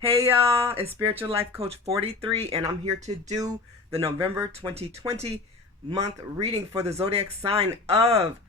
Hey y'all, it's Spiritual Life Coach 43, and I'm here to do the November 2020 month reading for the zodiac sign of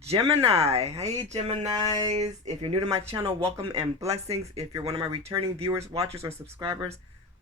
Gemini. Hey Geminis, if you're new to my channel, welcome and blessings. If you're one of my returning viewers, watchers, or subscribers,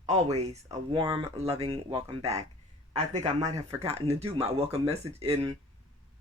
always a warm, loving welcome back. I think I might have forgotten to do my welcome message in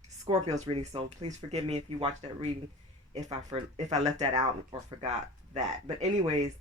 Scorpio's reading, so please forgive me if you watched that reading if I left that out or forgot that. But anyways,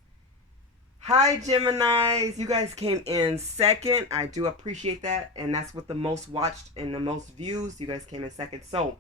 hi, Geminis. You guys came in second. I do appreciate that. And that's with the most watched and the most views. You guys came in second. So,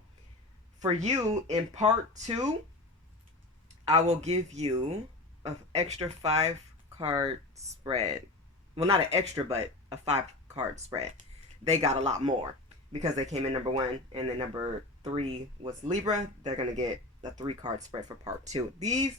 for you, in part 2, I will give you an extra 5-card spread. Well, not an extra, but a 5-card spread. They got a lot more because they came in number 1 and then number 3 was Libra. They're going to get a 3-card spread for part 2. These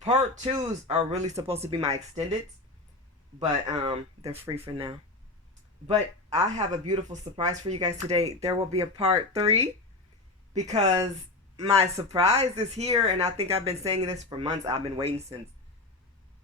part 2s are really supposed to be my extendeds, but they're free for now. But I have a beautiful surprise for you guys today. There will be a part 3 because my surprise is here, and I think I've been saying this for months. I've been waiting since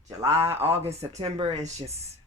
July, August, September. It's just,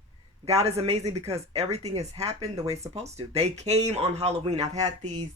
God is amazing because everything has happened the way it's supposed to. They came on Halloween. I've had these,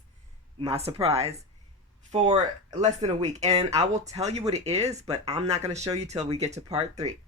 my surprise, for less than a week, and I will tell you what it is, but I'm not going to show you till we get to part 3.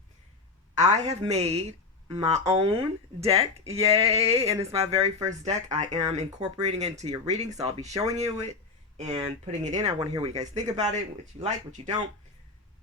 I have made my own deck, yay, and it's my very first deck. I am incorporating it into your reading, so I'll be showing you it and putting it in. I want to hear what you guys think about it, what you like, what you don't.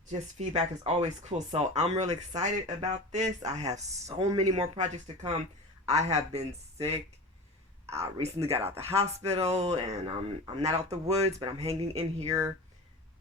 Just feedback is always cool, so I'm really excited about this. I have so many more projects to come. I have been sick. I recently got out the hospital, and I'm not out the woods, but I'm hanging in here.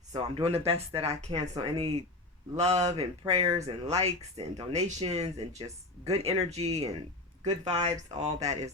So I'm doing the best that I can. So any love and prayers and likes and donations and just good energy and good vibes, all that is,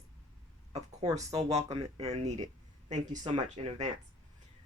of course, so welcome and needed. Thank you so much in advance.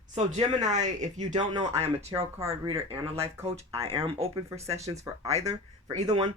So Gemini, if you don't know, I am a tarot card reader and a life coach. I am open for sessions for either one.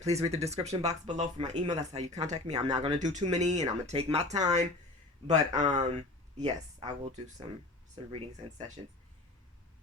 Please read the description box below for my email. That's how you contact me. I'm not going to do too many, and I'm going to take my time. But, yes, I will do some readings and sessions.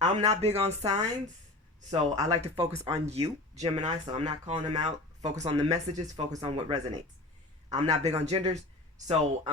I'm not big on signs, so I like to focus on you, Gemini, so I'm not calling them out. Focus on the messages. Focus on what resonates. I'm not big on genders, so,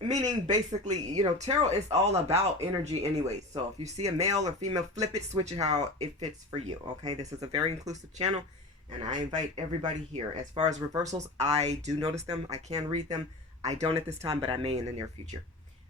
meaning basically, tarot is all about energy anyway. So if you see a male or female, flip it, switch it how it fits for you, okay? This is a very inclusive channel, and I invite everybody here. As far as reversals, I do notice them. I can read them. I don't at this time, but I may in the near future.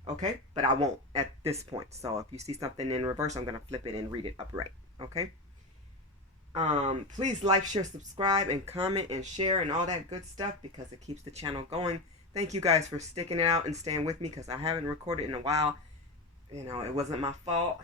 Okay? But I won't at this point. So if you see something in reverse, I'm going to flip it and read it upright. Okay? Please like, share, subscribe, and comment, and share, and all that good stuff because it keeps the channel going. Thank you guys for sticking it out and staying with me because I haven't recorded in a while. It wasn't my fault.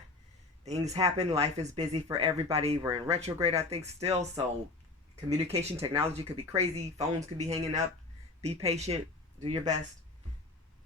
Things happen. Life is busy for everybody. We're in retrograde, I think, still, so communication technology could be crazy. Phones could be hanging up. Be patient. Do your best.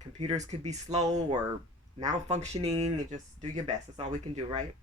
Computers could be slow or malfunctioning. And just do your best. That's all we can do, right?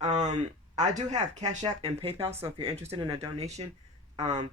I do have CashApp and PayPal, so if you're interested in a donation,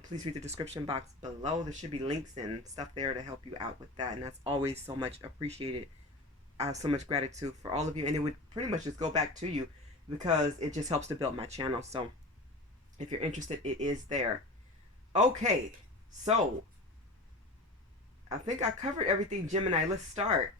please read the description box below. There should be links and stuff there to help you out with that, and that's always so much appreciated. I have so much gratitude for all of you, and it would pretty much just go back to you because it just helps to build my channel. So if you're interested, it is there. Okay, so I think I covered everything, Gemini. Let's start.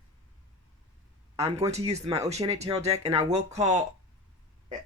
I'm going to use my Oceanic tarot deck, and I will call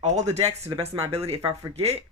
all the decks to the best of my ability. If I forget,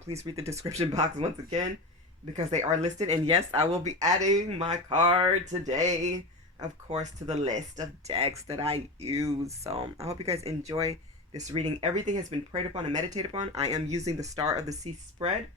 please read the description box once again because they are listed. And yes, I will be adding my card today, of course, to the list of decks that I use. So I hope you guys enjoy this reading. Everything has been prayed upon and meditated upon. I am using the Star of the Sea spread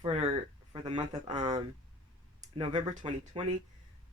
for the month of November 2020.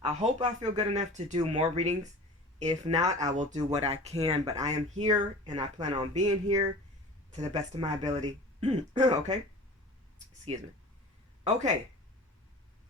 I hope I feel good enough to do more readings. If not, I will do what I can. But I am here, and I plan on being here to the best of my ability. Okay? Excuse me. Okay.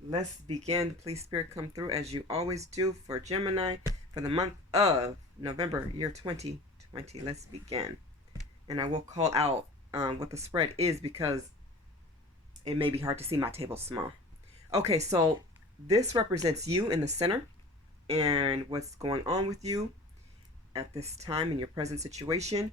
Let's begin. Please, Spirit, come through as you always do for Gemini for the month of November, year 2020. Let's begin. And I will call out what the spread is because it may be hard to see. My table's small. Okay, so this represents you in the center and what's going on with you at this time in your present situation.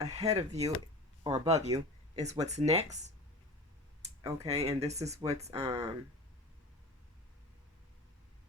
Ahead of you or above you is what's next. Okay, and this is what's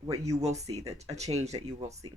what you will see, that a change that you will see.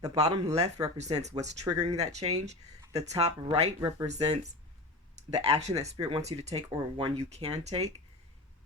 The bottom left represents what's triggering that change. The top right represents the action that spirit wants you to take, or one you can take.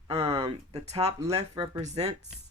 The top left represents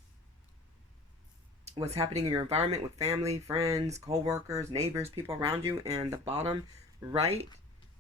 what's happening in your environment with family, friends, co-workers, neighbors, people around you. And the bottom right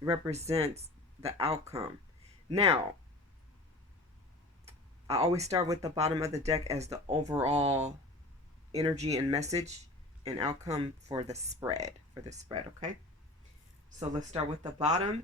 represents the outcome. Now, I always start with the bottom of the deck as the overall energy and message and outcome for the spread. Okay? So let's start with the bottom.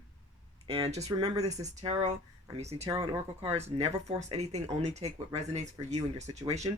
And just remember, this is tarot. I'm using tarot and oracle cards. Never force anything. Only take what resonates for you and your situation.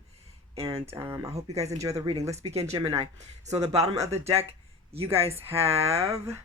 And I hope you guys enjoy the reading. Let's begin, Gemini. So the bottom of the deck, you guys have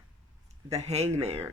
the Hangman.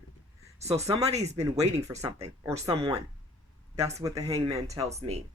So somebody's been waiting for something, or someone. That's what the Hangman tells me.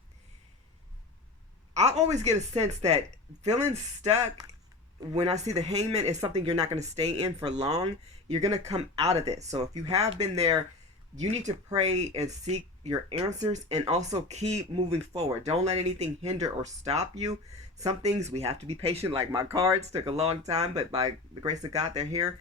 I always get a sense that feeling stuck, when I see the Hangman, is something you're not going to stay in for long. You're going to come out of this. So if you have been there, you need to pray and seek your answers, and also keep moving forward. Don't let anything hinder or stop you. Some things we have to be patient, like my cards took a long time, but by the grace of God, they're here.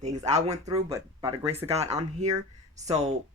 Things I went through, but by the grace of God, I'm here. So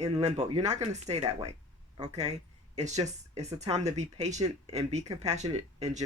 in limbo, you're not going to stay that way. Okay? It's a time to be patient and be compassionate, and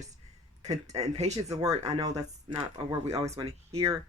and patience is a word. I know that's not a word we always want to hear,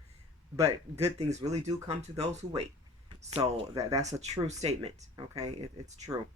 but good things really do come to those who wait. So that's a true statement. Okay? It's true.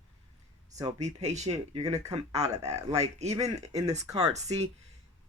So be patient. You're going to come out of that. Like, even in this card, see,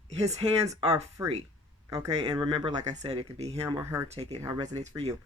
his hands are free. Okay? And remember, like I said, it could be him or her. Take it how it resonates for you.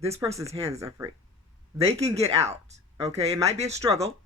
This person's hands are free. They can get out. Okay? It might be a struggle,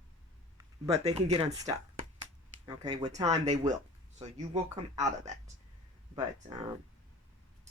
but they can get unstuck. Okay? With time, they will. So you will come out of that. But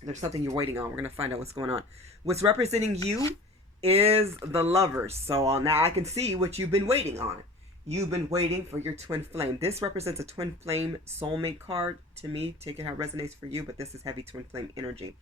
there's something you're waiting on. We're going to find out what's going on. What's representing you is the Lovers. So now I can see what you've been waiting on. You've been waiting for your twin flame. This represents a twin flame soulmate card to me. Take it how it resonates for you, but this is heavy twin flame energy.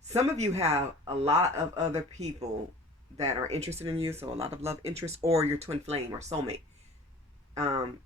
Some of you have a lot of other people that are interested in you, so a lot of love interest, or your twin flame or soulmate.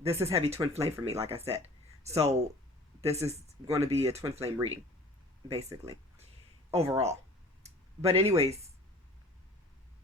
This is heavy twin flame for me, like I said. So this is going to be a twin flame reading, basically, overall. But anyways,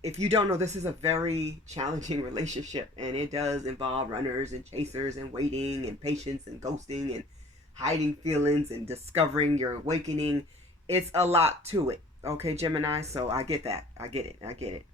if you don't know, this is a very challenging relationship, and it does involve runners and chasers and waiting and patience and ghosting and hiding feelings and discovering your awakening. It's a lot to it. Okay, Gemini? So I get that. I get it.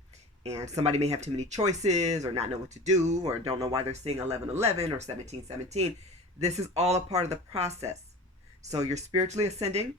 And somebody may have too many choices, or not know what to do, or don't know why they're seeing 1111 or 1717. This is all a part of the process. So you're spiritually ascending.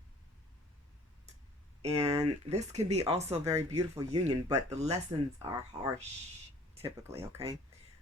And this can be also a very beautiful union, but the lessons are harsh, typically, okay?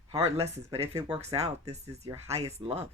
Hard lessons, but if it works out, this is your highest love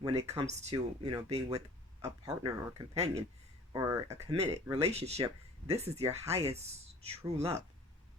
when it comes to, being with a partner or companion or a committed relationship. This is your highest true love.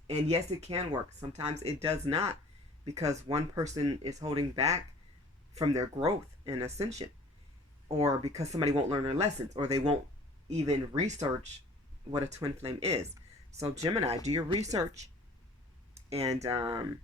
And yes, it can work. Sometimes it does not, because one person is holding back from their growth and ascension, or because somebody won't learn their lessons, or they won't even research what a twin flame is. So Gemini, do your research, and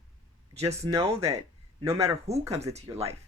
just know that no matter who comes into your life,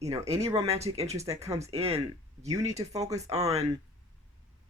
any romantic interest that comes in, you need to focus on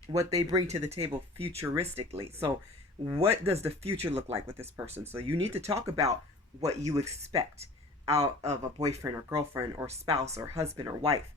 what they bring to the table futuristically. So what does the future look like with this person? So you need to talk about what you expect out of a boyfriend or girlfriend or spouse or husband or wife.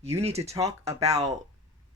You need to talk about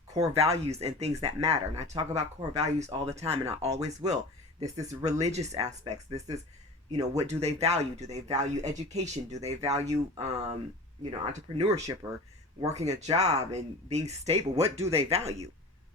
core values and things that matter. And I talk about core values all the time, and I always will. This is religious aspects. This is, what do they value? Do they value education? Do they value, entrepreneurship or working a job and being stable? What do they value?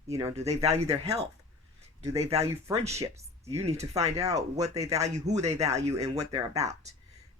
Do they value their health? Do they value friendships? You need to find out what they value, who they value, and what they're about.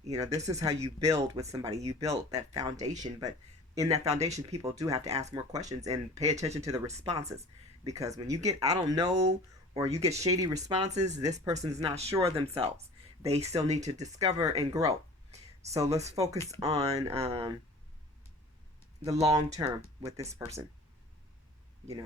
This is how you build with somebody. You build that foundation, but in that foundation, people do have to ask more questions and pay attention to the responses. Because when you get, I don't know, or you get shady responses, this person is not sure of themselves. They still need to discover and grow. So let's focus on the long term with this person.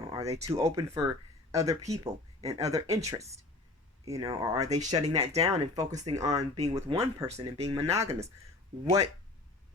Are they too open for other people and other interests? Or are they shutting that down and focusing on being with one person and being monogamous? What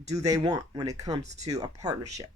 do they want when it comes to a partnership?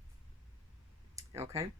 Okay.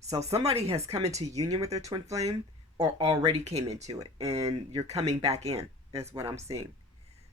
So somebody has come into union with their twin flame or already came into it, and you're coming back in. That's what I'm seeing.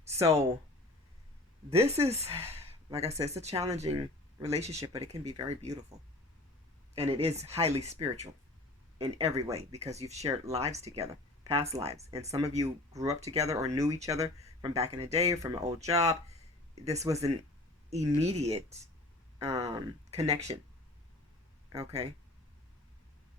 So this is, like I said, it's a challenging relationship, but it can be very beautiful. And it is highly spiritual in every way because you've shared lives together, past lives. And some of you grew up together or knew each other from back in the day, from an old job. This was an immediate connection. Okay.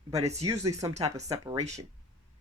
But it's usually some type of separation.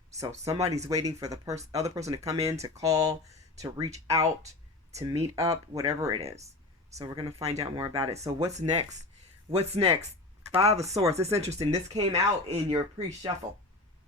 So somebody's waiting for the other person to come in, to call, to reach out, to meet up, whatever it is. So we're going to find out more about it. So what's next? What's next? Five of Swords. It's interesting. This came out in your pre-shuffle.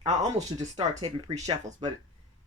I almost should just start taping pre-shuffles, but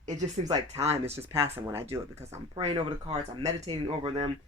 it just seems like time is just passing when I do it because I'm praying over the cards. I'm meditating over them,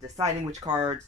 deciding which cards,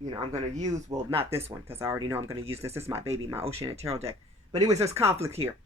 I'm going to use. Well, not this one because I already know I'm going to use this. This is my baby, my Oceanic tarot deck. But anyways, there's conflict here.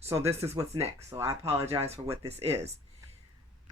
So this is what's next. So I apologize for what this is.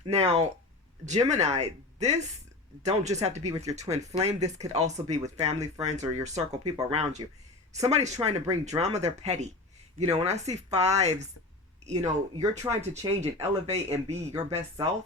Now, Gemini, this don't just have to be with your twin flame. This could also be with family, friends, or your circle, people around you. Somebody's trying to bring drama. They're petty. When I see fives, you're trying to change and elevate and be your best self.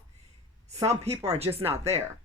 Some people are just not there.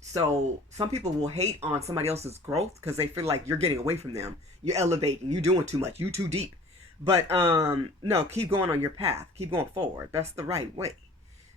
So some people will hate on somebody else's growth because they feel like you're getting away from them. You're elevating. You're doing too much. You too deep. But no, keep going on your path. Keep going forward. That's the right way.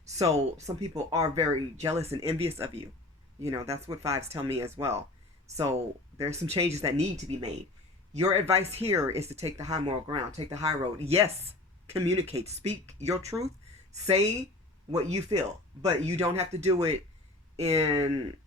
So some people are very jealous and envious of you. That's what fives tell me as well. So there's some changes that need to be made. Your advice here is to take the high moral ground. Take the high road. Yes, communicate. Speak your truth. Say what you feel. But you don't have to do it in,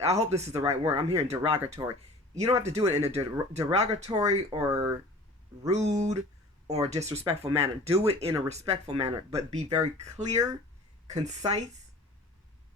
I hope this is the right word. I'm hearing derogatory. You don't have to do it in a derogatory or rude or disrespectful manner. Do it in a respectful manner, but be very clear, concise,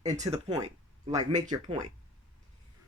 and to the point. Like, make your point.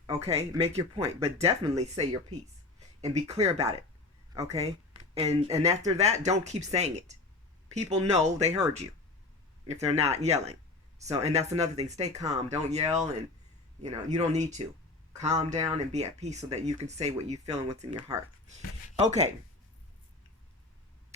Okay? Make your point, but definitely say your piece and be clear about it. Okay? And after that, don't keep saying it. People know they heard you if they're not yelling. So, and that's another thing. Stay calm. Don't yell, and you don't need to. Calm down and be at peace so that you can say what you feel and what's in your heart. Okay.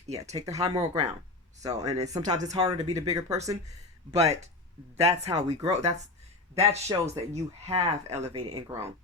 Yeah, take the high moral ground. So, and sometimes it's harder to be the bigger person, but that's how we grow. That shows that you have elevated and grown.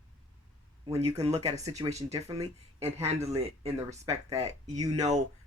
When you can look at a situation differently and handle it in the respect that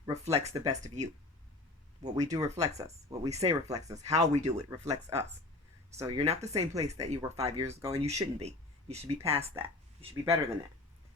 reflects the best of you. What we do reflects us. What we say reflects us. How we do it reflects us. So you're not the same place that you were 5 years ago, and you shouldn't be. You should be past that. You should be better than that.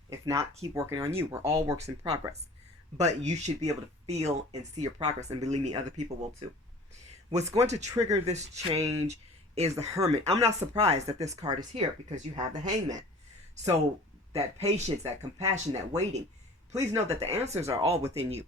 If not, keep working on you. We're all works in progress. But you should be able to feel and see your progress, and believe me, other people will too. What's going to trigger this change is the Hermit. I'm not surprised that this card is here because you have the Hangman. So that patience, that compassion, that waiting. Please know that the answers are all within you.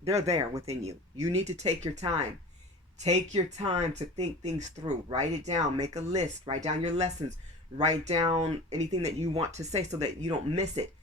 They're there within you. You need to take your time. Take your time to think things through. Write it down. Make a list. Write down your lessons. Write down anything that you want to say so that you don't miss it.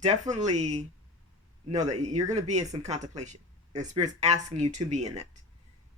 Definitely know that you're going to be in some contemplation. And Spirit's asking you to be in that.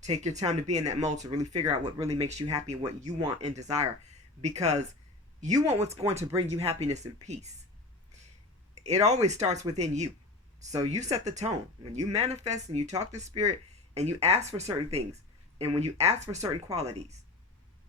Take your time to be in that mode to really figure out what really makes you happy and what you want and desire. Because you want what's going to bring you happiness and peace. It always starts within you. So you set the tone. When you manifest and you talk to Spirit and you ask for certain things, and when you ask for certain qualities,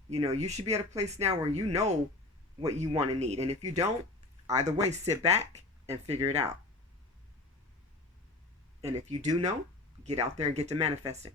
you should be at a place now where you know what you want and need. And if you don't, either way, sit back and figure it out. And if you do know, get out there and get to manifesting.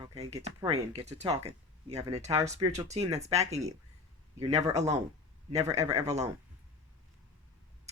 Okay, get to praying, get to talking. You have an entire spiritual team that's backing you. You're never alone. Never, ever, ever alone.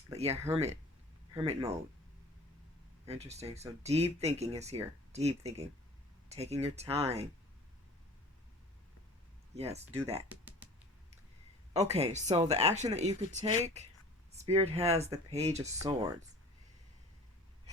But yeah, hermit mode. Interesting. So deep thinking is here. Deep thinking. Taking your time. Yes, do that. Okay, so the action that you could take, Spirit has the Page of Swords.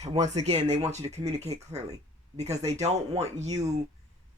Once again, they want you to communicate clearly because they don't want you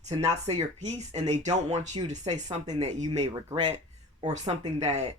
to not say your piece, and they don't want you to say something that you may regret or something that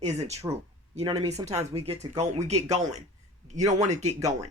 isn't true. You know what I mean? Sometimes we get going. You don't want to get going.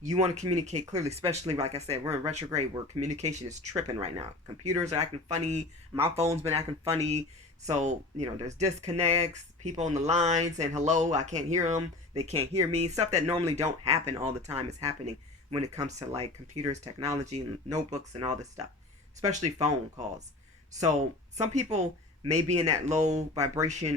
you want to communicate clearly, especially, like I said, we're in retrograde where communication is tripping right now. Computers are acting funny. My phone's been acting funny. So, there's disconnects, people on the line saying hello, I can't hear them, they can't hear me. Stuff that normally don't happen all the time is happening when it comes to like computers, technology, and notebooks and all this stuff, especially phone calls. So some people may be in that low vibration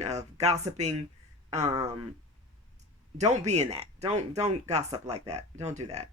of gossiping. Don't be in that. Don't gossip like that. Don't do that.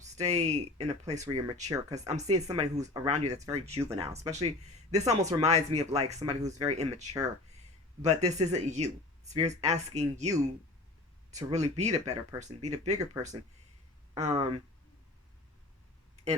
Stay in a place where you're mature, because I'm seeing somebody who's around you that's very juvenile. Especially, this almost reminds me of like somebody who's very immature. But this isn't you. Spirit's asking you to really be the better person, be the bigger person. And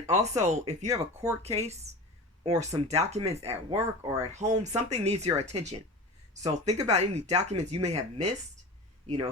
also, if you have a court case or some documents at work or at home, something needs your attention. So think about any documents you may have missed.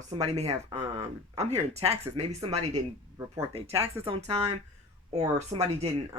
Somebody may have, I'm hearing taxes. Maybe somebody didn't report their taxes on time, or somebody didn't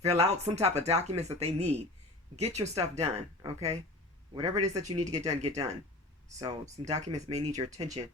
fill out some type of documents that they need. Get your stuff done, okay? Whatever it is that you need to get done, get done. So some documents may need your attention,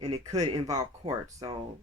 and it could involve court. So,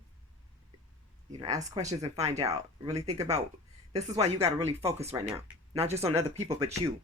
ask questions and find out. Really think about, this is why you got to really focus right now. Not just on other people, but you.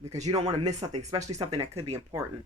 Because you don't want to miss something, especially something that could be important.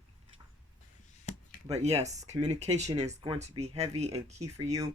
But yes, communication is going to be heavy and key for you.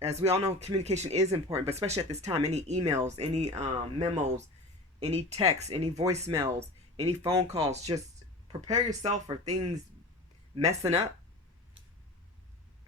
As we all know, communication is important, but especially at this time, any emails, any memos, any texts, any voicemails, any phone calls, just prepare yourself for things messing up.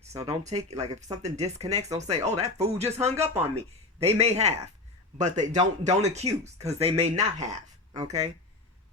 So don't take, like, if something disconnects, don't say, oh, that fool just hung up on me. They may have, but they don't accuse, because they may not have, okay?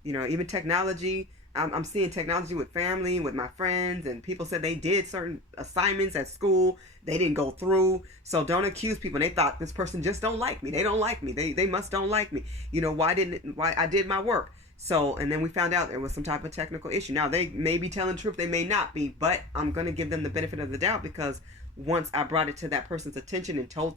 Even technology, I'm seeing technology with family, with my friends, and people said they did certain assignments at school, they didn't go through. So don't accuse people. They thought, this person just don't like me. They don't like me. They must don't like me. Why I did my work. So, and then we found out there was some type of technical issue. Now, they may be telling the truth, they may not be, but I'm going to give them the benefit of the doubt, because once I brought it to that person's attention and told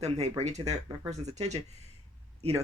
them, hey, bring it to that person's attention,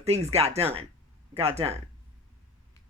things got done.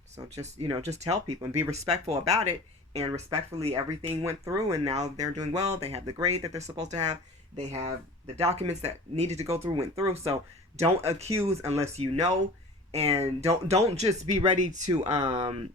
So just tell people and be respectful about it. And respectfully, everything went through, and now they're doing well. They have the grade that they're supposed to have. They have the documents that needed to go through, went through. So don't accuse unless you know. And don't just be ready to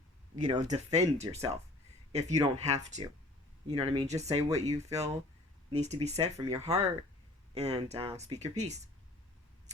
defend yourself if you don't have to. You know what I mean? Just say what you feel needs to be said from your heart, and speak your piece.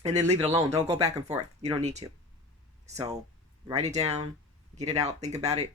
And then leave it alone. Don't go back and forth. You don't need to. So write it down, get it out, think about it,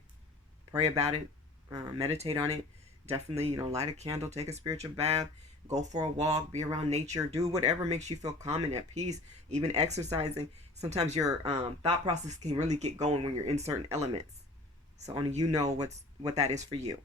pray about it, meditate on it. Definitely, light a candle, take a spiritual bath, go for a walk, be around nature, do whatever makes you feel calm and at peace. Even exercising. Sometimes your thought process can really get going when you're in certain elements. So only you know what that is for you.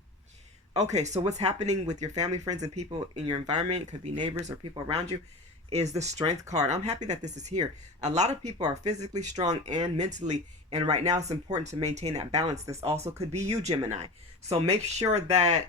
Okay, so what's happening with your family, friends, and people in your environment, could be neighbors or people around you, is the Strength card. I'm happy that this is here. A lot of people are physically strong and mentally, and right now it's important to maintain that balance. This also could be you, Gemini. So make sure that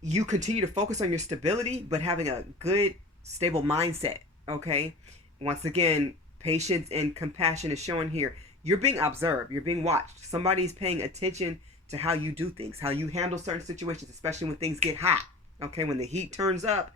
you continue to focus on your stability, but having a good, stable mindset, okay? Once again, patience and compassion is shown here. You're being observed. You're being watched. Somebody's paying attention to how you do things, how you handle certain situations, especially when things get hot, okay? When the heat turns up,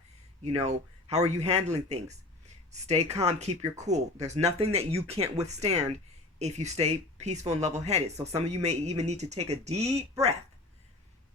how are you handling things? Stay calm, keep your cool. There's nothing that you can't withstand if you stay peaceful and level-headed. So some of you may even need to take a deep breath,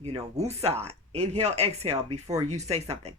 woosah, inhale, exhale before you say something.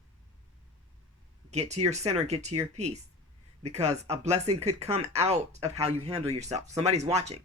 Get to your center, get to your peace, because a blessing could come out of how you handle yourself. Somebody's watching,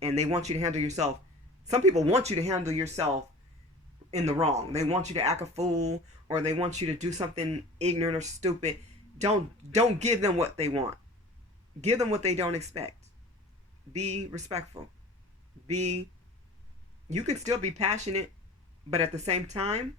and they want you to handle yourself. Some people want you to handle yourself in the wrong. They want you to act a fool, or they want you to do something ignorant or stupid. Don't give them what they want. Give them what they don't expect. Be respectful. You can still be passionate, but at the same time,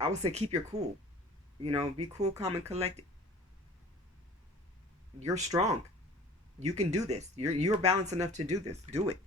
I would say keep your cool. Be cool, calm, and collected. You're strong. You can do this. You're balanced enough to do this. Do it.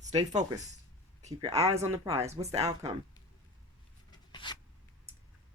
Stay focused. Keep your eyes on the prize. What's the outcome?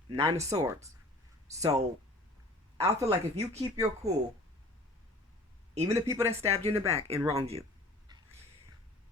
9 of Swords. So I feel like if you keep your cool, even the people that stabbed you in the back and wronged you,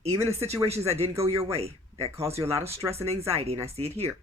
even the situations that didn't go your way, that cause you a lot of stress and anxiety, and I see it here.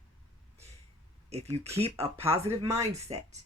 If you keep a positive mindset,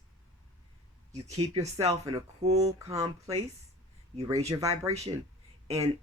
you keep yourself in a cool, calm place, you raise your vibration, and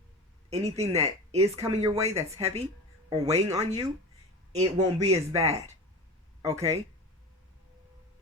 anything that is coming your way that's heavy or weighing on you, it won't be as bad. Okay?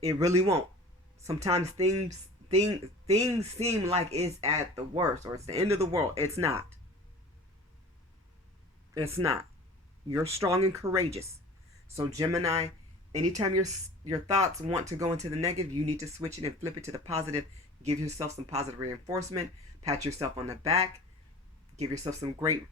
It really won't. Sometimes things seem like it's at the worst or it's the end of the world. It's not. It's not. You're strong and courageous. So Gemini, anytime your thoughts want to go into the negative, you need to switch it and flip it to the positive. Give yourself some positive reinforcement. Pat yourself on the back. Give yourself some great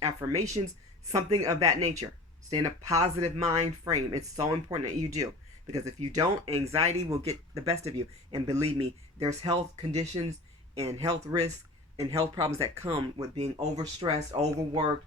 affirmations. Something of that nature. Stay in a positive mind frame. It's so important that you do. Because if you don't, anxiety will get the best of you. And believe me, there's health conditions and health risks and health problems that come with being overstressed, overworked,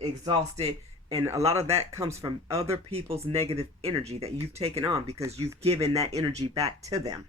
exhausted. And a lot of that comes from other people's negative energy that you've taken on because you've given that energy back to them.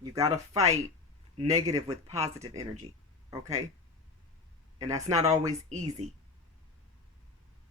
You got to fight negative with positive energy. Okay? And that's not always easy.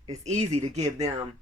It's easy to give them,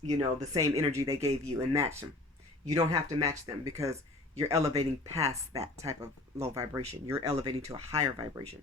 the same energy they gave you and match them. You don't have to match them because you're elevating past that type of low vibration. You're elevating to a higher vibration.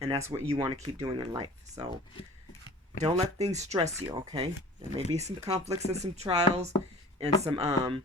And that's what you want to keep doing in life. So don't let things stress you, okay? There may be some conflicts and some trials and some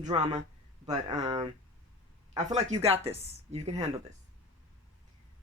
drama. But I feel like you got this. You can handle this.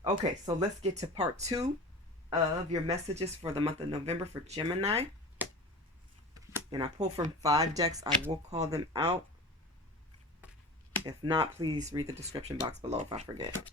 Okay, so let's get to part 2 of your messages for the month of November for Gemini. And I pulled from 5 decks. I will call them out. If not, please read the description box below if I forget.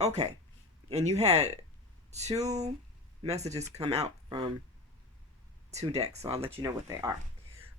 Okay. And you had 2 messages come out from 2 decks. So I'll let you know what they are.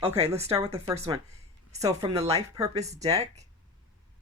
Okay, let's start with the first one. So from the Life Purpose deck.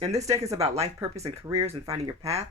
And this deck is about life purpose and careers and finding your path.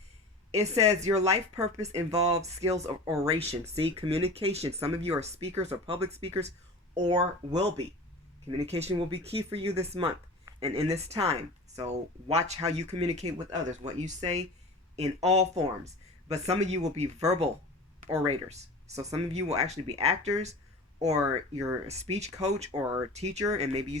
It says your life purpose involves skills of oration. See, communication. Some of you are speakers or public speakers or will be. Communication will be key for you this month and in this time. So watch how you communicate with others, what you say in all forms. But some of you will be verbal orators. So some of you will actually be actors or you're a speech coach or teacher, and maybe you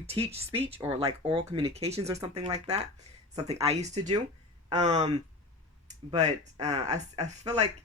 teach speech or like oral communications or something like that. Something I used to do. But I feel like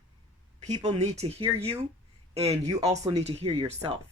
people need to hear you, and you also need to hear yourself.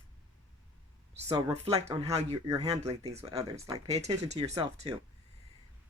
So reflect on how you're handling things with others. Like, pay attention to yourself too.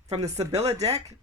From the Sibylla deck,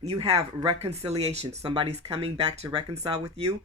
you have reconciliation. Somebody's coming back to reconcile with you.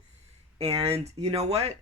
And you know what?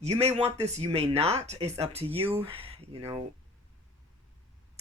You may want this, you may not. It's up to you.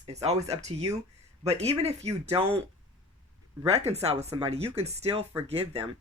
It's always up to you. But even if you don't reconcile with somebody, you can still forgive them.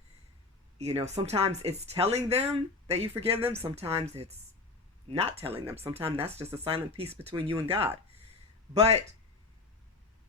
Sometimes it's telling them that you forgive them. Sometimes it's not telling them. Sometimes that's just a silent peace between you and God. But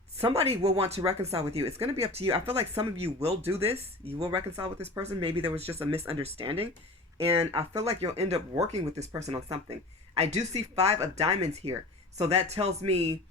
somebody will want to reconcile with you. It's going to be up to you. I feel like some of you will do this. You will reconcile with this person. Maybe there was just a misunderstanding. And I feel like you'll end up working with this person on something. I do see 5 of diamonds here. So that tells me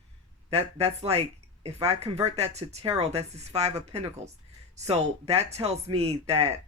that's like, if I convert that to tarot, that's this 5 of pentacles. So that tells me that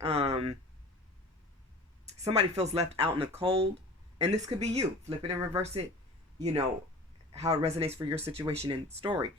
somebody feels left out in the cold. And this could be you. Flip it and reverse it. How it resonates for your situation and story.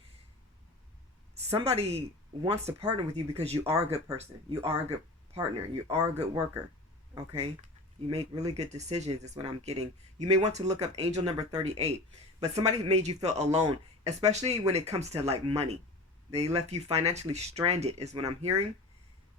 Somebody wants to partner with you because you are a good person. You are a good partner. You are a good worker. Okay? You make really good decisions is what I'm getting. You may want to look up angel number 38. But somebody made you feel alone, especially when it comes to like money. They left you financially stranded is what I'm hearing.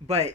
But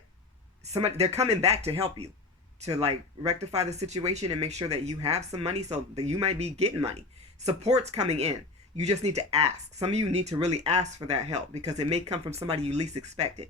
they're coming back to help you, to like rectify the situation and make sure that you have some money so that you might be getting money. Support's coming in. You just need to ask. Some of you need to really ask for that help because it may come from somebody you least expected.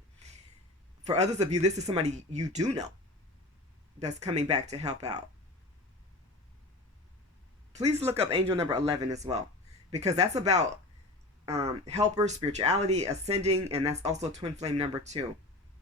For others of you, this is somebody you do know that's coming back to help out. Please look up angel number 11 as well, because that's about helpers, spirituality, ascending, and that's also twin flame number 2,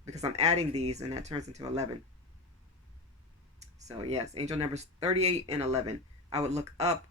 because I'm adding these and that turns into 11. So yes, angel numbers 38 and 11. I would look up.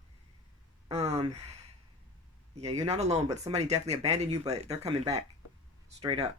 Yeah, you're not alone, but somebody definitely abandoned you, but they're coming back straight up.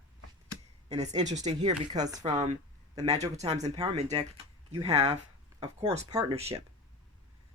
And it's interesting here because from the Magical Times Empowerment deck, you have, of course, partnership.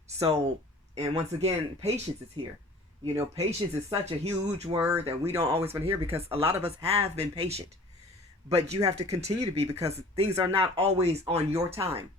So, and once again, patience is here. You know, patience is such a huge word that we don't always want to hear because a lot of us have been patient. But you have to continue to be because things are not always on your time.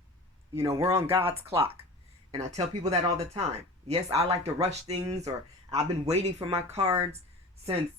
You know, we're on God's clock. And I tell people that all the time. Yes, I like to rush things, or I've been waiting for my cards since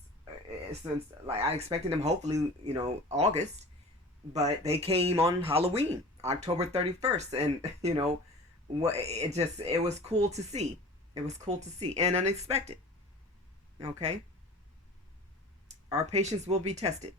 like I expected them hopefully, you know, August, but they came on Halloween, October 31st, and you know, it was cool to see. It was cool to see and unexpected. Okay? Our patience will be tested.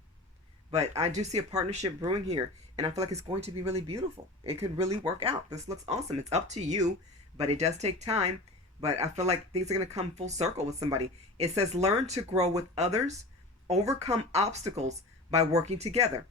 But I do see a partnership brewing here, and I feel like it's going to be really beautiful. It could really work out. This looks awesome. It's up to you, but it does take time. But I feel like things are going to come full circle with somebody. It says, learn to grow with others, overcome obstacles by working together,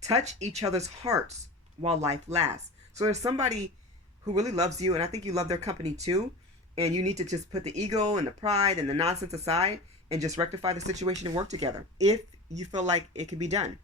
touch each other's hearts while life lasts. So there's somebody who really loves you, and I think you love their company too, and you need to just put the ego and the pride and the nonsense aside and just rectify the situation and work together if you feel like it can be done.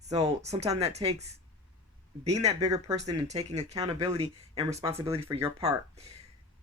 So sometimes that takes being that bigger person and taking accountability and responsibility for your part.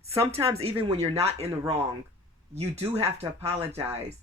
Sometimes even when you're not in the wrong, you do have to apologize,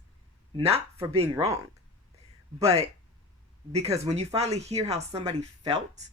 not for being wrong, but because when you finally hear how somebody felt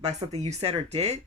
by something you said or did,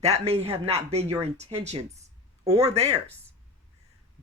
that may have not been your intentions or theirs.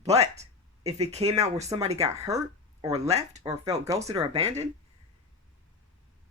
But if it came out where somebody got hurt or left or felt ghosted or abandoned,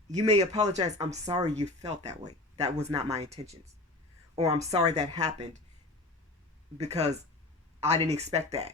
you may apologize. I'm sorry you felt that way. That was not my intentions. Or I'm sorry that happened because I didn't expect that.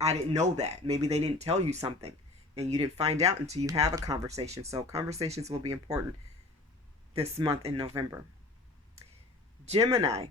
I didn't know that. Maybe they didn't tell you something and you didn't find out until you have a conversation. So conversations will be important this month in November. Gemini,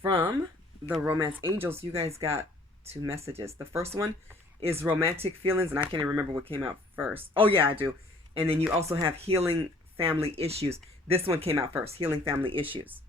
from the Romance Angels, you guys got 2 messages. The first one is romantic feelings, and I can't even remember what came out first. Oh yeah, I do. And then you also have healing family issues. This one came out first, healing family issues.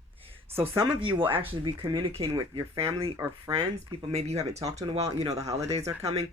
So some of you will actually be communicating with your family or friends, people maybe you haven't talked to in a while. You know, the holidays are coming.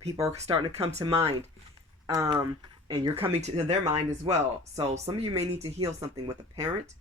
People are starting to come to mind. And you're coming to their mind as well. So some of you may need to heal something with a parent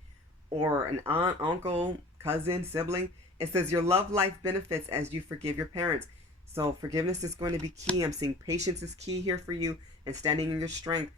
or an aunt, uncle, cousin, sibling. It says your love life benefits as you forgive your parents. So forgiveness is going to be key. I'm seeing patience is key here for you and standing in your strength.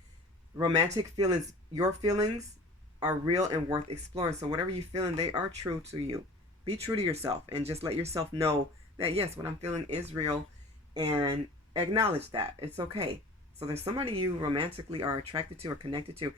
Romantic feelings, your feelings are real and worth exploring. So whatever you're feeling, they are true to you. Be true to yourself and just let yourself know that, yes, what I'm feeling is real, and acknowledge that. It's okay. So there's somebody you romantically are attracted to or connected to.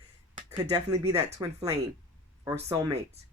Could definitely be that twin flame or soulmate.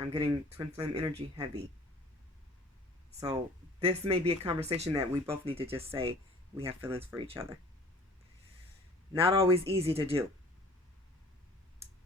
I'm getting twin flame energy heavy. So this may be a conversation that we both need to just say we have feelings for each other. Not always easy to do,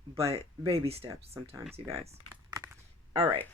but baby steps sometimes, you guys. All right.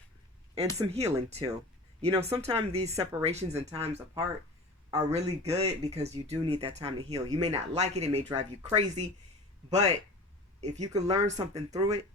And some healing too. You know, sometimes these separations and times apart are really good because you do need that time to heal. You may not like it. It may drive you crazy. But if you can learn something through it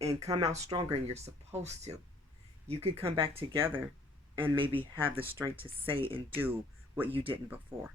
and come out stronger, and you're supposed to, you can come back together and maybe have the strength to say and do what you didn't before.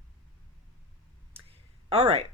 All right.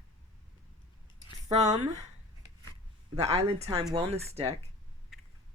From the Island Time Wellness deck,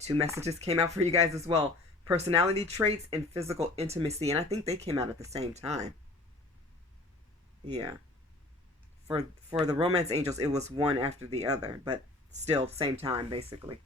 2 messages came out for you guys as well. Personality traits and physical intimacy. And I think they came out at the same time. Yeah. For the Romance Angels, it was one after the other, but still same time, basically.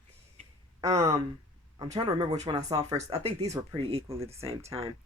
I'm trying to remember which one I saw first. I think these were pretty equally the same time.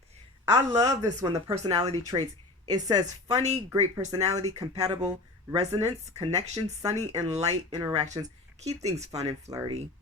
I love this one, the personality traits. It says funny, great personality, compatible, resonance, connection, sunny, and light interactions. Keep things fun and flirty.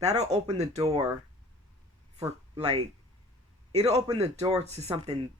That'll open the door for, like, it'll open the door to something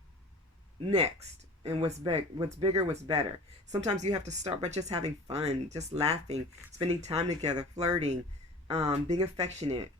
next. And what's bigger, what's better. Sometimes you have to start by just having fun, just laughing, spending time together, flirting, being affectionate,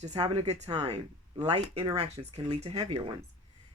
just having a good time. Light interactions can lead to heavier ones.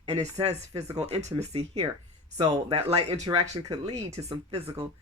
And it says physical intimacy here. So that light interaction could lead to some physical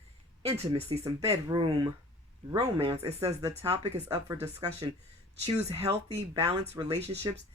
intimacy, some bedroom romance. It says the topic is up for discussion. Choose healthy, balanced relationships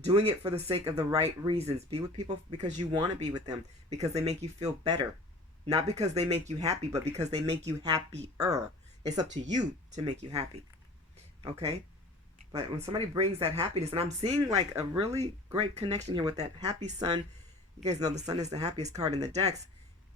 Doing it for the sake of the right reasons. Be with people because you want to be with them, because they make you feel better. Not because they make you happy, but because they make you happier. It's up to you to make you happy. Okay? But when somebody brings that happiness, and I'm seeing like a really great connection here with that happy sun. You guys know the sun is the happiest card in the decks.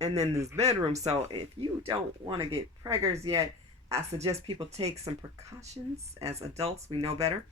And then this bedroom. So if you don't want to get preggers yet, I suggest people take some precautions. As adults, we know better.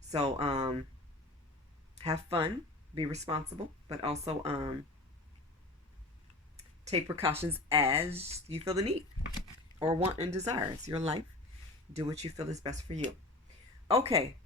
So have fun, be responsible, but also take precautions as you feel the need or want and desire. It's your life. Do what you feel is best for you. Okay.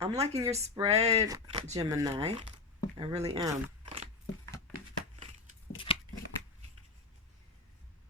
I'm liking your spread, Gemini. I really am.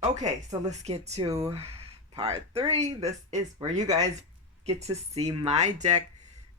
Okay, so let's get to part 3. This is where you guys get to see my deck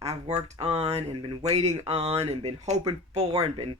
I've worked on and been waiting on and been hoping for and been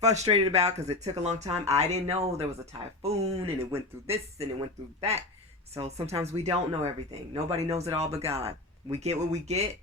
frustrated about because it took a long time. I didn't know there was a typhoon and it went through this and it went through that. So sometimes we don't know everything. Nobody knows it all but God. We get what we get.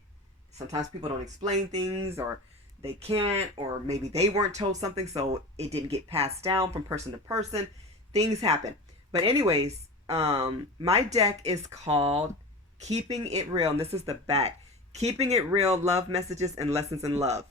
Sometimes people don't explain things, or they can't, or maybe they weren't told something so it didn't get passed down from person to person. Things happen. But anyways, my deck is called Keeping It Real, and this is the back. Keeping It Real, Love Messages and Lessons in Love.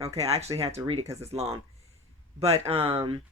Okay, I actually had to read it because it's long. But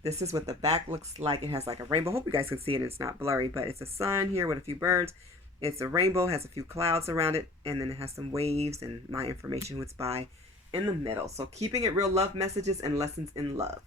this is what the back looks like. It has like a rainbow. Hope you guys can see it. It's not blurry, but it's a sun here with a few birds. It's a rainbow, has a few clouds around it, and then it has some waves and my information, who it's by, in the middle. So Keeping It Real, Love Messages and Lessons in Love.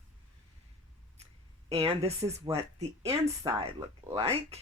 And this is what the inside looked like.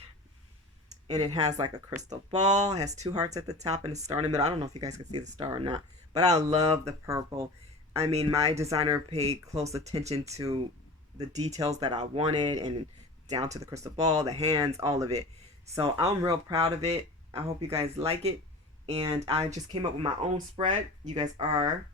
And it has like a crystal ball. It has 2 hearts at the top and a star in the middle. I don't know if you guys can see the star or not, but I love the purple. I mean, my designer paid close attention to the details that I wanted, and down to the crystal ball, the hands, all of it. So I'm real proud of it. I hope you guys like it. And I just came up with my own spread. You guys are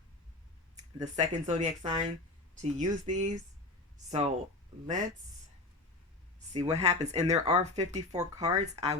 the second zodiac sign to use these. So let's see what happens. And there are 54 cards. I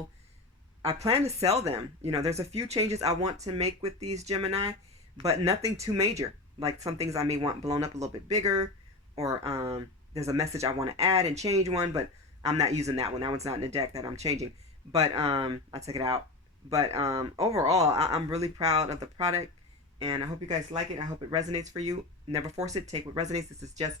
plan to sell them. You know, there's a few changes I want to make with these, Gemini, but nothing too major. Like some things I may want blown up a little bit bigger, or there's a message I want to add and change one, but I'm not using that one. That one's not in the deck that I'm changing. But I took it out. But overall, I'm really proud of the product, and I hope you guys like it. I hope it resonates for you. Never force it. Take what resonates. This is just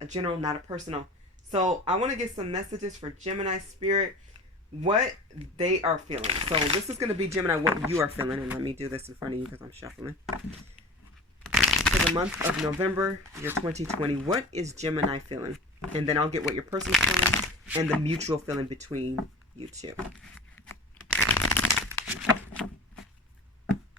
a general, not a personal. So I want to get some messages for Gemini Spirit, what they are feeling. So this is going to be Gemini, what you are feeling. And let me do this in front of you because I'm shuffling. For the month of November, year 2020, what is Gemini feeling? And then I'll get what your person's feeling and the mutual feeling between you two.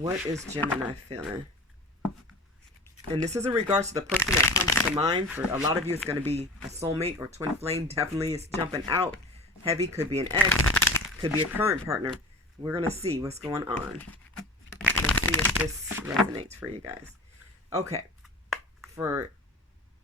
What is Gemini feeling? And this is in regards to the person that comes to mind. For a lot of you, it's going to be a soulmate or twin flame. Definitely is jumping out heavy. Could be an ex. Could be a current partner. We're going to see what's going on. Let's see if this resonates for you guys. Okay. For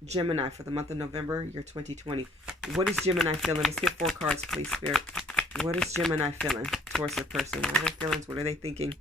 Gemini, for the month of November, year 2020. What is Gemini feeling? Let's get 4 cards, please, Spirit. What is Gemini feeling towards their person? What are their feelings? What are they thinking?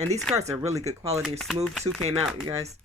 And these cards are really good quality. Smooth 2 came out, you guys.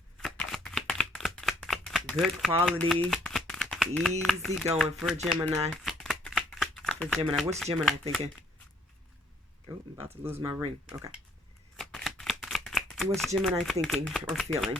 Good quality. Easy going for Gemini. For Gemini. What's Gemini thinking? Oh, I'm about to lose my ring. Okay. What's Gemini thinking or feeling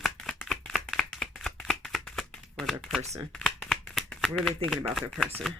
for their person? What are they thinking about their person?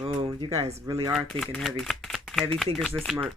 Oh, you guys really are thinking heavy. Heavy thinkers this month.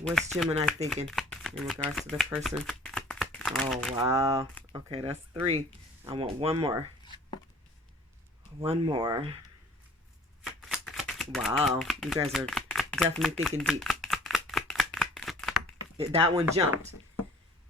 What's Gemini thinking in regards to the person? Oh, wow. Okay, that's 3. I want 1 more. 1 more. Wow. You guys are definitely thinking deep. That one jumped.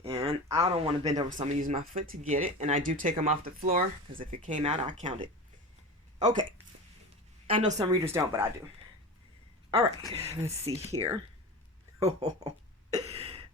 And I don't want to bend over, so I'm going to use my foot to get it. And I do take them off the floor, because if it came out, I count it. Okay. I know some readers don't, but I do. All right. Let's see here. Oh,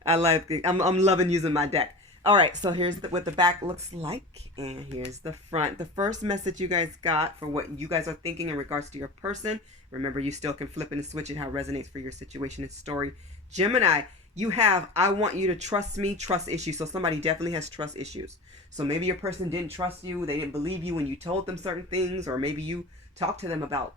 I like it. I'm loving using my deck. All right, so here's what the back looks like, and here's the front. The first message you guys got for what you guys are thinking in regards to your person. Remember, you still can flip it and switch it how it resonates for your situation and story. Gemini, you have, I want you to trust me, trust issues. So somebody definitely has trust issues. So maybe your person didn't trust you. They didn't believe you when you told them certain things, or maybe you talked to them about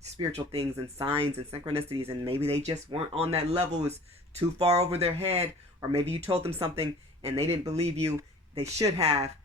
spiritual things and signs and synchronicities, and maybe they just weren't on that level. It was too far over their head, or maybe you told them something and they didn't believe you. They should have.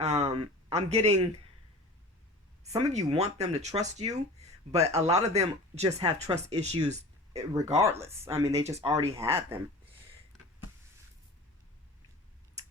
I'm getting, some of you want them to trust you, but a lot of them just have trust issues regardless. I mean, they just already have them.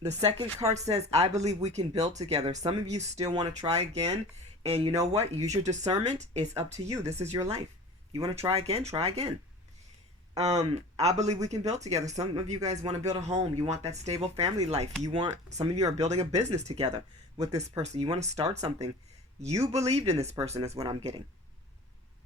The second card says, I believe we can build together. Some of you still want to try again. And you know what? Use your discernment. It's up to you. This is your life. You want to try again? Try again. I believe we can build together. Some of you guys want to build a home. You want that stable family life. Some of you are building a business together with this person. You want to start something. You believed in this person is what I'm getting.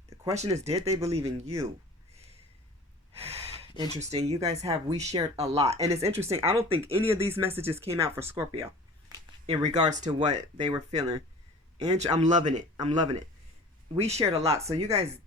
The question is, did they believe in you? Interesting. You guys have, we shared a lot. And it's interesting. I don't think any of these messages came out for Scorpio in regards to what they were feeling. And I'm loving it. I'm loving it. We shared a lot. So you guys,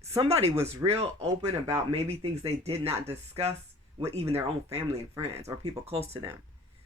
somebody was real open about maybe things they did not discuss with even their own family and friends or people close to them.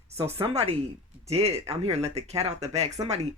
So somebody did, I'm hearing let the cat out the bag. Somebody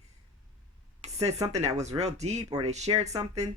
said something that was real deep, or they shared something,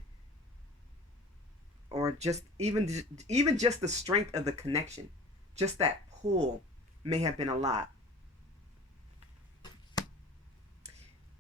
or just even just the strength of the connection, just that pull may have been a lot.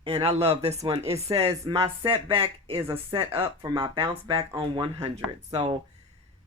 And I love this one. It says, my setback is a setup for my bounce back on 100. So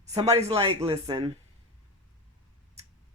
somebody's like, listen,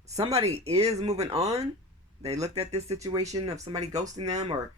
somebody is moving on. They looked at this situation of somebody ghosting them or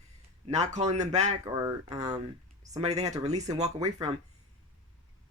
not calling them back, or somebody they had to release and walk away from.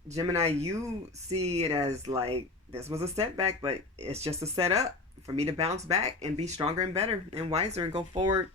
Gemini, you see it as like, this was a setback, but it's just a setup for me to bounce back and be stronger and better and wiser and go forward,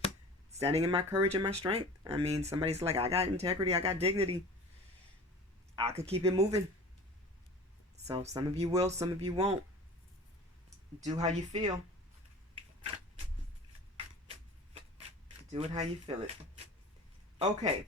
standing in my courage and my strength. I mean, somebody's like, I got integrity, I got dignity, I could keep it moving. So some of you will, some of you won't. Do how you feel. Do it how you feel it. Okay.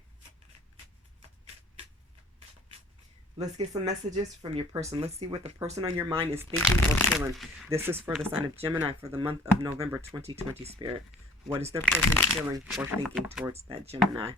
Let's get some messages from your person. Let's see what the person on your mind is thinking or feeling. This is for the sign of Gemini for the month of November 2020, Spirit. What is their person feeling or thinking towards that Gemini?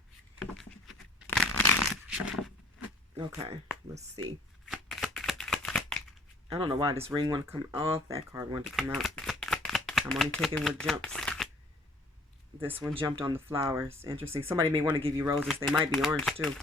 Okay, let's see. I don't know why this ring wanted to come off. That card wanted to come out. I'm only taking what jumps. This one jumped on the flowers. Interesting. Somebody may want to give you roses. They might be orange too.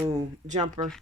Ooh, jumper.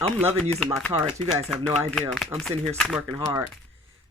I'm loving using my cards. You guys have no idea. I'm sitting here smirking hard.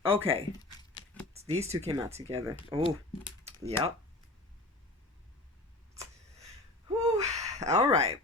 Okay. So these two came out together. Oh, yep. Whew. All right.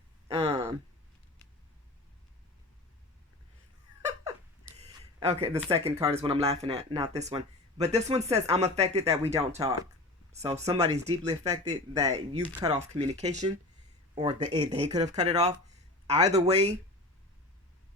Okay, the second card is what I'm laughing at, not this one. But this one says, I'm affected that we don't talk. So somebody's deeply affected that you cut off communication, or they could have cut it off. Either way,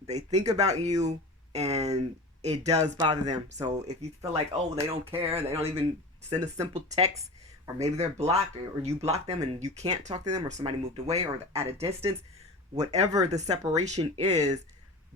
they think about you and it does bother them. So if you feel like, oh, they don't care, they don't even send a simple text, or maybe they're blocked, or you block them and you can't talk to them, or somebody moved away or at a distance, whatever the separation is,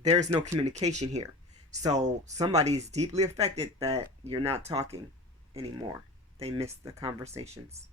there's no communication here. So somebody's deeply affected that you're not talking anymore. They missed the conversations.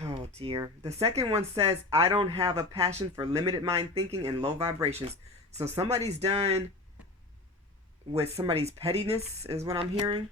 Oh dear. The second one says, I don't have a passion for limited mind thinking and low vibrations. So somebody's done with somebody's pettiness is what I'm hearing.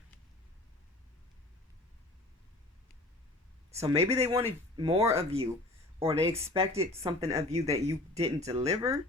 So maybe they wanted more of you, or they expected something of you that you didn't deliver.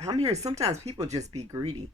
I'm hearing sometimes people just be greedy.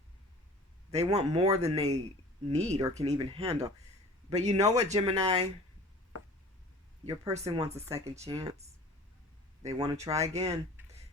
They want more than they need or can even handle. But you know what, Gemini? Your person wants a second chance. They want to try again.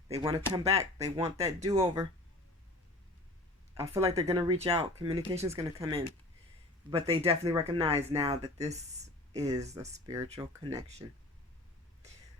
They want to come back. They want that do-over. I feel like they're going to reach out. Communication is going to come in. But they definitely recognize now that this is a spiritual connection.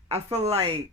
I feel like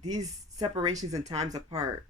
these separations and times apart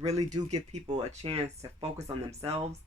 really do give people a chance to focus on themselves.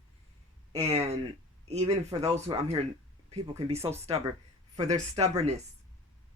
And even for those who, I'm hearing people can be so stubborn, for their stubbornness,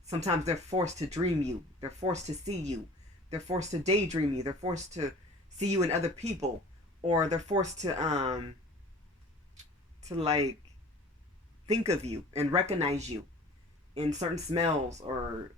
sometimes they're forced to dream you. They're forced to see you. They're forced to daydream you. They're forced to see you in other people. Or they're forced to like think of you and recognize you in certain smells, or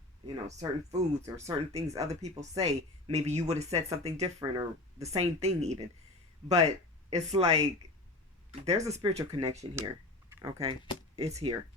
certain foods, or certain things other people say. Maybe you would have said something different, or the same thing even. But it's like there's a spiritual connection here. Okay, it's here.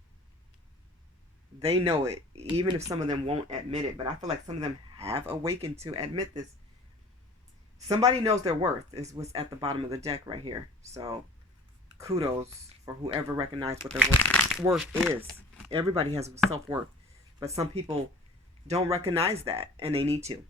They know it, even if some of them won't admit it. But I feel like some of them have awakened to admit this. Somebody knows their worth, is what's at the bottom of the deck right here. So kudos for whoever recognized what their worth is. Everybody has self-worth, but some people don't recognize that, and they need to.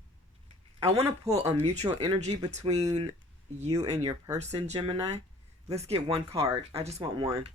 I want to pull a mutual energy between you and your person, Gemini. Let's get one card. I just want one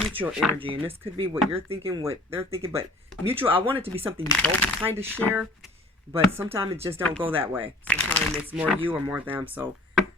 mutual energy, and this could be what you're thinking, what they're thinking, but mutual. I want it to be something you both kind of share, but sometimes it just don't go that way. Sometimes it's more you or more them. So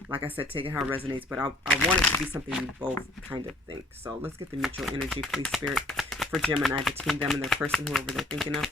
like I said, take it how it resonates, but I want it to be something you both kind of think. So let's get the mutual energy, please, Spirit, for Gemini, between them and their person, whoever they're thinking of.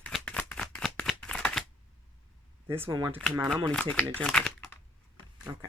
This one wanted to come out. I'm only taking a jumper. Okay.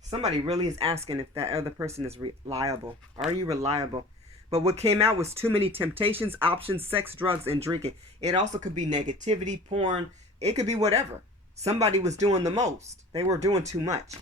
Somebody really is asking if that other person is reliable. Are you reliable? But what came out was too many temptations, options, sex, drugs, and drinking. It also could be negativity, porn. It could be whatever. Somebody was doing the most. They were doing too much.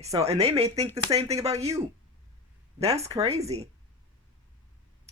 So, and they may think the same thing about you. That's crazy.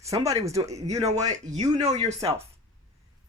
Somebody was doing, you know what? You know yourself.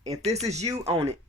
If this is you, own it.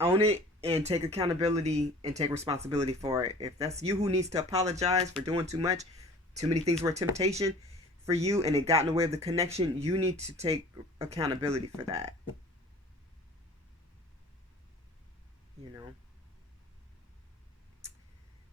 Own it and take accountability and take responsibility for it. If that's you who needs to apologize for doing too much, too many things were a temptation for you and it got in the way of the connection, you need to take accountability for that. You know?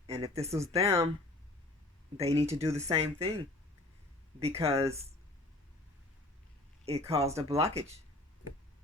And if this was them, they need to do the same thing, because it caused a blockage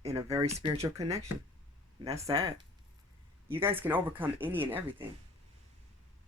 in a very spiritual connection. That's sad. You guys can overcome any and everything.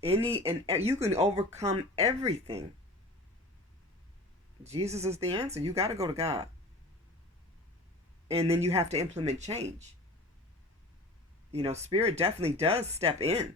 You can overcome everything. Jesus is the answer. You got to go to God. And then you have to implement change. You know, Spirit definitely does step in.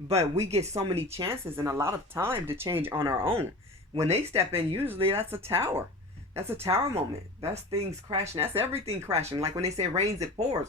But we get so many chances and a lot of time to change on our own. When they step in, usually that's a tower. That's a tower moment. That's things crashing. That's everything crashing. Like when they say rains, it pours.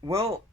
Well,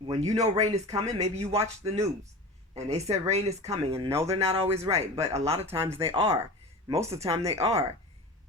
when you know rain is coming, maybe you watch the news and they said rain is coming, and no, they're not always right, but a lot of times they are. Most of the time they are.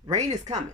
Rain is coming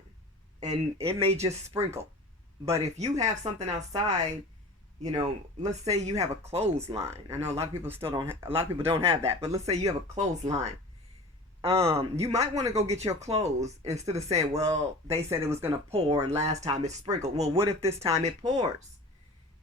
and it may just sprinkle. But if you have something outside, you know, let's say you have a clothesline. I know a lot of people don't have that, but let's say you have a clothesline. You might want to go get your clothes instead of saying, well, they said it was going to pour and last time it sprinkled. Well, what if this time it pours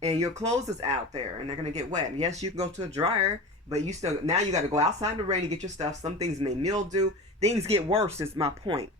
and your clothes is out there and they're going to get wet? Yes, you can go to a dryer, but now you got to go outside in the rain to get your stuff. Some things may mildew. Things get worse, is my point.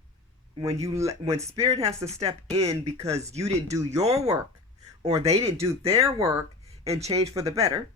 When Spirit has to step in because you didn't do your work or they didn't do their work and change for the better,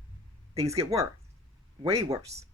things get worse, way worse.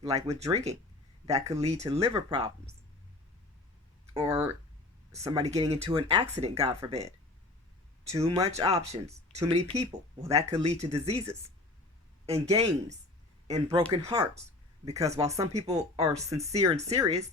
Like with drinking. That could lead to liver problems. Or somebody getting into an accident, God forbid. Too much options. Too many people. Well, that could lead to diseases. And games. And broken hearts. Because while some people are sincere and serious,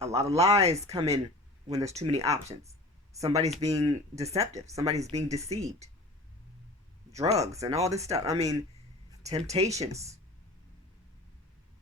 a lot of lies come in when there's too many options. Somebody's being deceptive. Somebody's being deceived. Drugs and all this stuff. I mean, temptations.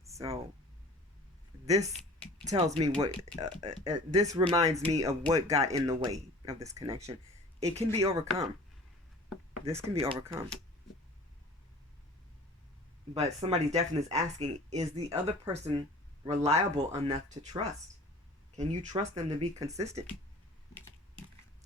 So this tells me this reminds me of what got in the way of this connection. It can be overcome. This can be overcome. But somebody definitely is asking, is the other person reliable enough to trust? Can you trust them to be consistent?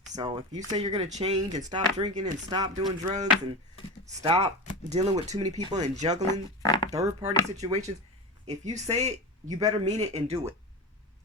So if you say you're going to change and stop drinking and stop doing drugs and stop dealing with too many people and juggling third-party situations, if you say it, you better mean it and do it.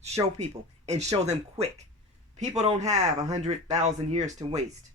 Show people and show them quick. People don't have 100,000 years to waste.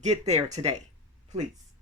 Get there today, please.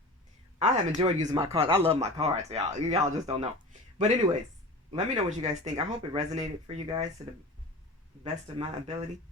I have enjoyed using my cards. I love my cards, y'all. Y'all just don't know. But anyways, let me know what you guys think. I hope it resonated for you guys to the best of my ability.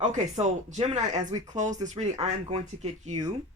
Okay, so Gemini, as we close this reading, I am going to get you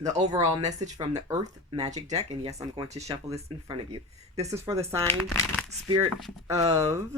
the overall message from the Earth Magic deck. And yes, I'm going to shuffle this in front of you. This is for the sign spirit of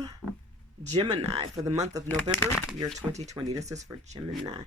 Gemini for the month of November, year 2020. This is for Gemini.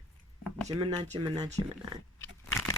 Gemini, Gemini, Gemini.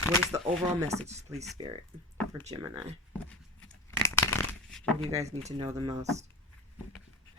What is the overall message, please, Spirit, for Gemini? What do you guys need to know the most?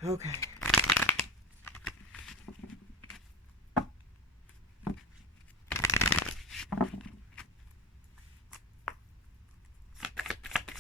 Okay.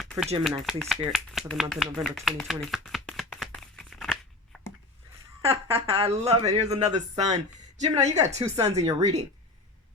For Gemini, please, Spirit, for the month of November 2020. I love it. Here's another sun. Gemini, you got 2 suns in your reading.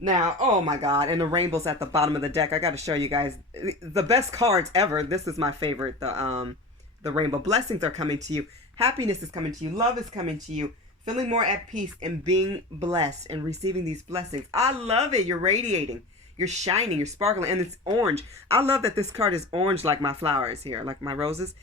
Now, oh my God, and the rainbow's at the bottom of the deck. I got to show you guys the best cards ever. This is my favorite, the rainbow. Blessings are coming to you. Happiness is coming to you. Love is coming to you. Feeling more at peace and being blessed and receiving these blessings. I love it. You're radiating. You're shining. You're sparkling. And it's orange. I love that this card is orange like my flowers here, like my roses.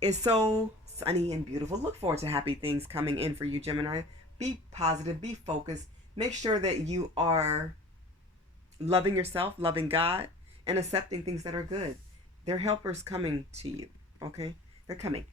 It's so sunny and beautiful. Look forward to happy things coming in for you, Gemini. Be positive. Be focused. Make sure that you are loving yourself, loving God, and accepting things that are good. They're helpers coming to you, okay? They're coming.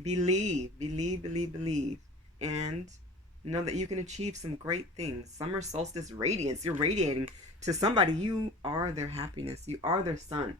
Believe, believe, believe, believe. And know that you can achieve some great things. Summer solstice radiance. You're radiating to somebody. You are their happiness. You are their sun.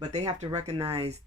But they have to recognize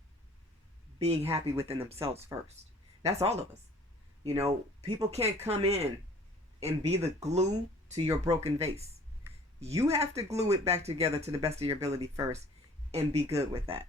being happy within themselves first. That's all of us. You know, people can't come in and be the glue to your broken vase. You have to glue it back together to the best of your ability first and be good with that.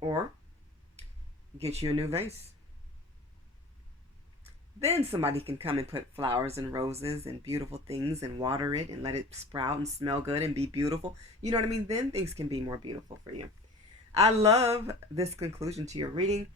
Or get you a new vase. Then somebody can come and put flowers and roses and beautiful things and water it and let it sprout and smell good and be beautiful. You know what I mean? Then things can be more beautiful for you. I love this conclusion to your reading.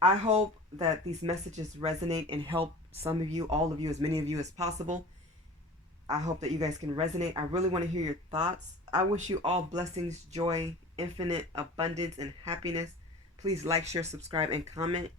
I hope that these messages resonate and help some of you, all of you, as many of you as possible. I hope that you guys can resonate. I really want to hear your thoughts. I wish you all blessings, joy, infinite abundance, and happiness. Please like, share, subscribe, and comment.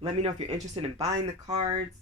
Let me know if you're interested in buying the cards.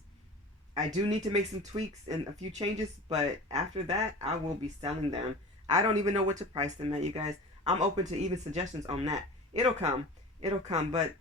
I do need to make some tweaks and a few changes, but after that, I will be selling them. I don't even know what to price them at, you guys. I'm open to even suggestions on that. It'll come. It'll come, but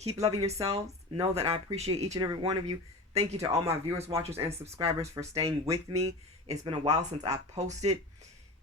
keep loving yourselves. Know that I appreciate each and every one of you. Thank you to all my viewers, watchers, and subscribers for staying with me. It's been a while since I've posted,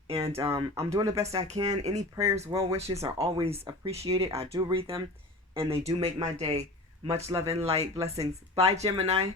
and I'm doing the best I can. Any prayers, well wishes are always appreciated. I do read them, and they do make my day. Much love and light. Blessings. Bye, Gemini.